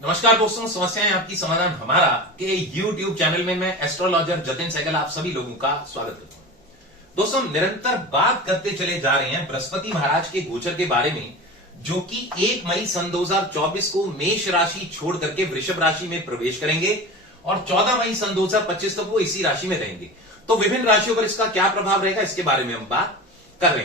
नमस्कार दोस्तों, समस्याएं आपकी समाधान हमारा के YouTube चैनल में मैं एस्ट्रोलॉजर जतिन सहगल आप सभी लोगों का स्वागत करता हूं। दोस्तों, निरंतर बात करते चले जा रहे हैं बृहस्पति महाराज के गोचर के बारे में, जो कि 1 मई सन 2024 को मेष राशि छोड़ करके वृषभ राशि में प्रवेश करेंगे और 14 मई सन 2025 तक वो इसी राशि में रहेंगे। तो विभिन्न राशियों पर इसका क्या प्रभाव रहेगा, इसके बारे में हम बात कर रहे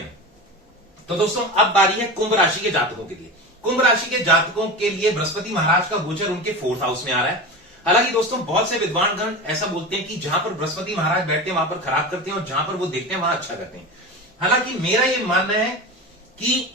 हैं। तो दोस्तों, अब बारी है कुंभ राशि के जातकों के लिए। कुंभ राशि के जातकों के लिए बृहस्पति महाराज का गोचर उनके 4th हाउस में आ रहा है। हालांकि दोस्तों, बहुत से विद्वान गण ऐसा बोलते हैं कि जहां पर बृहस्पति महाराज बैठते हैं वहां पर खराब करते हैं और जहां पर वो देखते हैं वहां अच्छा करते हैं। हालांकि मेरा यह मानना है कि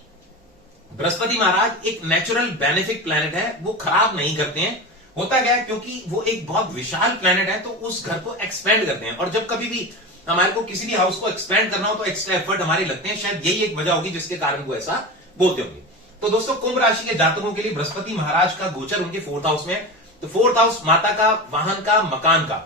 बृहस्पति महाराज एक नेचुरल बेनिफिक प्लैनेट है, वो खराब नहीं करते हैं। होता क्या है, क्योंकि वो एक बहुत विशाल प्लैनेट है तो उस घर को एक्सपेंड करते हैं, और जब कभी भी हमारे को किसी भी हाउस को एक्सपेंड करना हो तो एक्स्ट्रा एफर्ट हमारे लगते हैं। शायद यही एक वजह होगी जिसके कारण वो ऐसा बोलते होंगे। तो दोस्तों, कुंभ राशि के जातकों के लिए बृहस्पति महाराज का गोचर उनके 4th हाउस में है। तो 4th हाउस माता का, वाहन का, मकान का,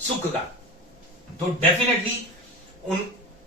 सुख का। तो डेफिनेटली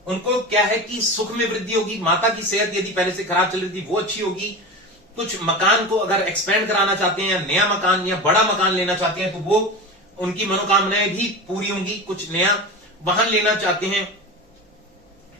उनको क्या है कि सुख में वृद्धि होगी। माता की सेहत यदि पहले से खराब चल रही थी वो अच्छी होगी। कुछ मकान को अगर एक्सपेंड कराना चाहते हैं या नया मकान या बड़ा मकान लेना चाहते हैं तो वो उनकी मनोकामनाएं भी पूरी होंगी। कुछ नया वाहन लेना चाहते हैं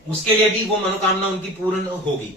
उसके लिए भी वो मनोकामना उनकी पूर्ण होगी।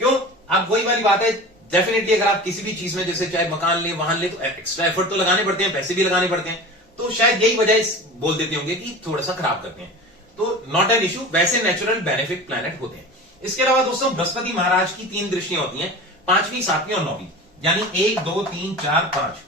क्यों? अब वही वाली बात है, डेफिनेटली अगर आप किसी भी चीज में जैसे चाहे मकान ले, वाहन ले, तो एक्स्ट्रा एफर्ट तो लगाने पड़ते हैं, पैसे भी लगाने पड़ते हैं। तो शायद यही वजह बोल देते होंगे कि थोड़ा सा खराब करते हैं। तो नॉट एन इश्यू, वैसे नेचुरल बेनिफिट प्लैनेट होते हैं। इसके अलावा दोस्तों, बृहस्पति महाराज की 3 दृष्टियां होती हैं, 5वीं, 7वीं और 9वीं, यानी 1, 2, 3, 4, 5।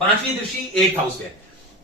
5वीं दृष्टि 8th हाउस है।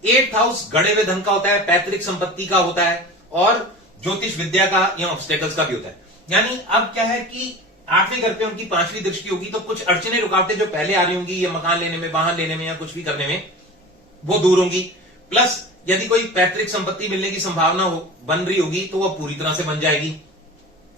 8th हाउस गड़े हुए धन का होता है, पैतृक संपत्ति का होता है और ज्योतिष विद्या का या ऑब्स्टेकल्स का भी होता है। यानी अब क्या है कि 8वें घर पे उनकी 5वीं दृष्टि होगी तो कुछ अड़चने, रुकावटें जो पहले आ रही होंगी या मकान लेने में, वाहन लेने में या कुछ भी करने में, वो दूर होंगी। प्लस यदि कोई पैतृक संपत्ति मिलने की संभावना बन रही होगी तो वह पूरी तरह से बन जाएगी।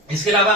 इसके अलावा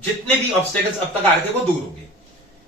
जितने भी ऑब्स्टेकल्स अब तक आ रहे थे वो दूर होंगे।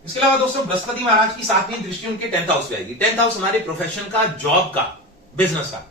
इसके अलावा दोस्तों, बृहस्पति महाराज की 7वीं दृष्टि उनके 10th हाउस पे आएगी। 10th हाउस हमारे प्रोफेशन का, जॉब का, बिजनेस का।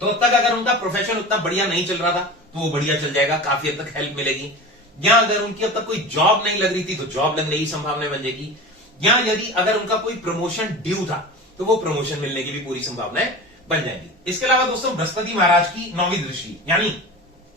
तो अब तक अगर उनका प्रोफेशन उतना बढ़िया नहीं चल रहा था तो वो बढ़िया चल जाएगा, काफी हद तक हेल्प मिलेगी। या अगर उनकी अब तक कोई जॉब नहीं लग रही थी तो जॉब लगने की संभावना बन जाएगी। या यदि अगर उनका कोई प्रमोशन ड्यू था तो वो प्रमोशन मिलने की भी पूरी संभावनाएं बन जाएंगी। इसके अलावा दोस्तों, बृहस्पति महाराज की 9वीं दृष्टि यानी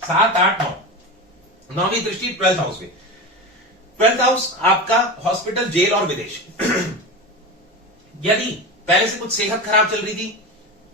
7, 8, 9, 9वीं दृष्टि 12th हाउस पे। 12th हाउस आपका हॉस्पिटल, जेल और विदेश। यदि पहले से कुछ सेहत खराब चल रही थी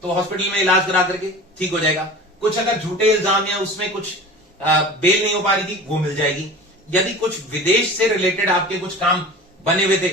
तो हॉस्पिटल में इलाज करा करके ठीक हो जाएगा। कुछ अगर झूठे इल्जाम या उसमें कुछ बेल नहीं हो पा रही थी वो मिल जाएगी। यदि कुछ विदेश से रिलेटेड आपके कुछ काम बने हुए थे,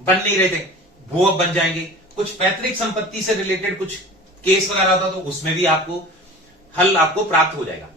बन नहीं रहे थे, वो अब बन जाएंगे। कुछ पैतृक संपत्ति से रिलेटेड कुछ केस वगैरह होता तो उसमें भी आपको हल प्राप्त हो जाएगा।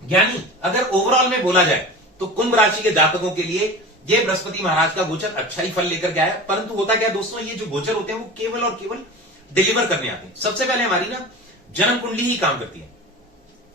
यानी अगर ओवरऑल में बोला जाए तो कुंभ राशि के जातकों के लिए ये बृहस्पति महाराज का गोचर अच्छा ही फल लेकर के आया। परंतु होता क्या दोस्तों, ये जो गोचर होते हैं वो केवल और केवल डिलीवर करने आते हैं। सबसे पहले हमारी ना जन्म कुंडली ही काम करती है,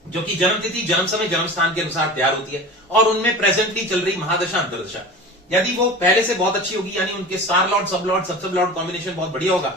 जो कि जन्म तिथि, जन्म समय, जन्म स्थान के अनुसार तैयार होती है और उनमें प्रेजेंटली चल रही महादशा, अंतरदशा यदि वो पहले से बहुत अच्छी होगी, यानी उनके स्टार लॉर्ड, सब लॉर्ड, सब लॉर्ड कॉम्बिनेशन बहुत बढ़िया होगा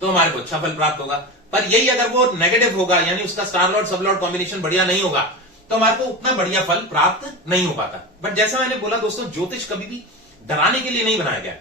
तो हमारे को अच्छा फल प्राप्त होगा। पर यही अगर वो नेगेटिव होगा, यानी उसका स्टार लॉर्ड, सब लॉर्ड कॉम्बिनेशन बढ़िया नहीं होगा तो हमारे को उतना बढ़िया फल प्राप्त नहीं हो पाता। बट जैसा मैंने बोला दोस्तों, ज्योतिष कभी भी डराने के लिए नहीं बनाया गया।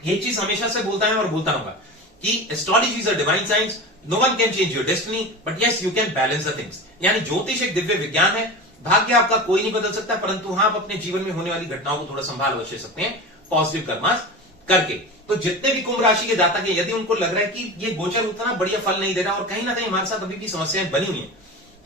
ये चीज हमेशा से बोलता है और बोलता रहूंगा कि astrology is a divine science, no one can change your destiny but yes you can balance the things. यानी ज्योतिष एक दिव्य विज्ञान है, भाग्य आपका कोई नहीं बदल सकता, परंतु हाँ, आप अपने जीवन में होने वाली घटनाओं को थोड़ा संभाल अवश्य सकते हैं पॉजिटिव कर्मास करके। तो जितने भी कुंभ राशि के जातक हैं, यदि उनको लग रहा है कि ये गोचर उतना बढ़िया फल नहीं दे रहा और कहीं ना कहीं हमारे साथ अभी भी समस्याएं बनी हुई हैं,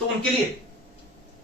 तो उनके लिए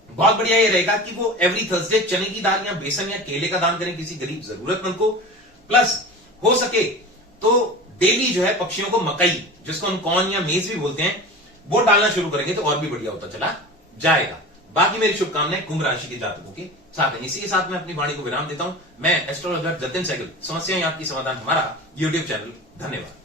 बहुत बढ़िया ये रहेगा कि वो एवरी थर्सडे चने की दाल या बेसन या केले का दान करें किसी गरीब जरूरतमंद को। प्लस हो सके तो डेली जो है पक्षियों को मकई, जिसको हम कॉर्न या मेज भी बोलते हैं, वो डालना शुरू करेंगे तो और भी बढ़िया होता चला जाएगा। बाकी मेरी शुभकामनाएं कुंभ राशि के जातकों के साथ है। इसी के साथ मैं अपनी वाणी को विराम देता हूं। मैं एस्ट्रोलॉजर जतिन सहगल, समस्याएं आपकी समाधान हमारा YouTube चैनल। धन्यवाद।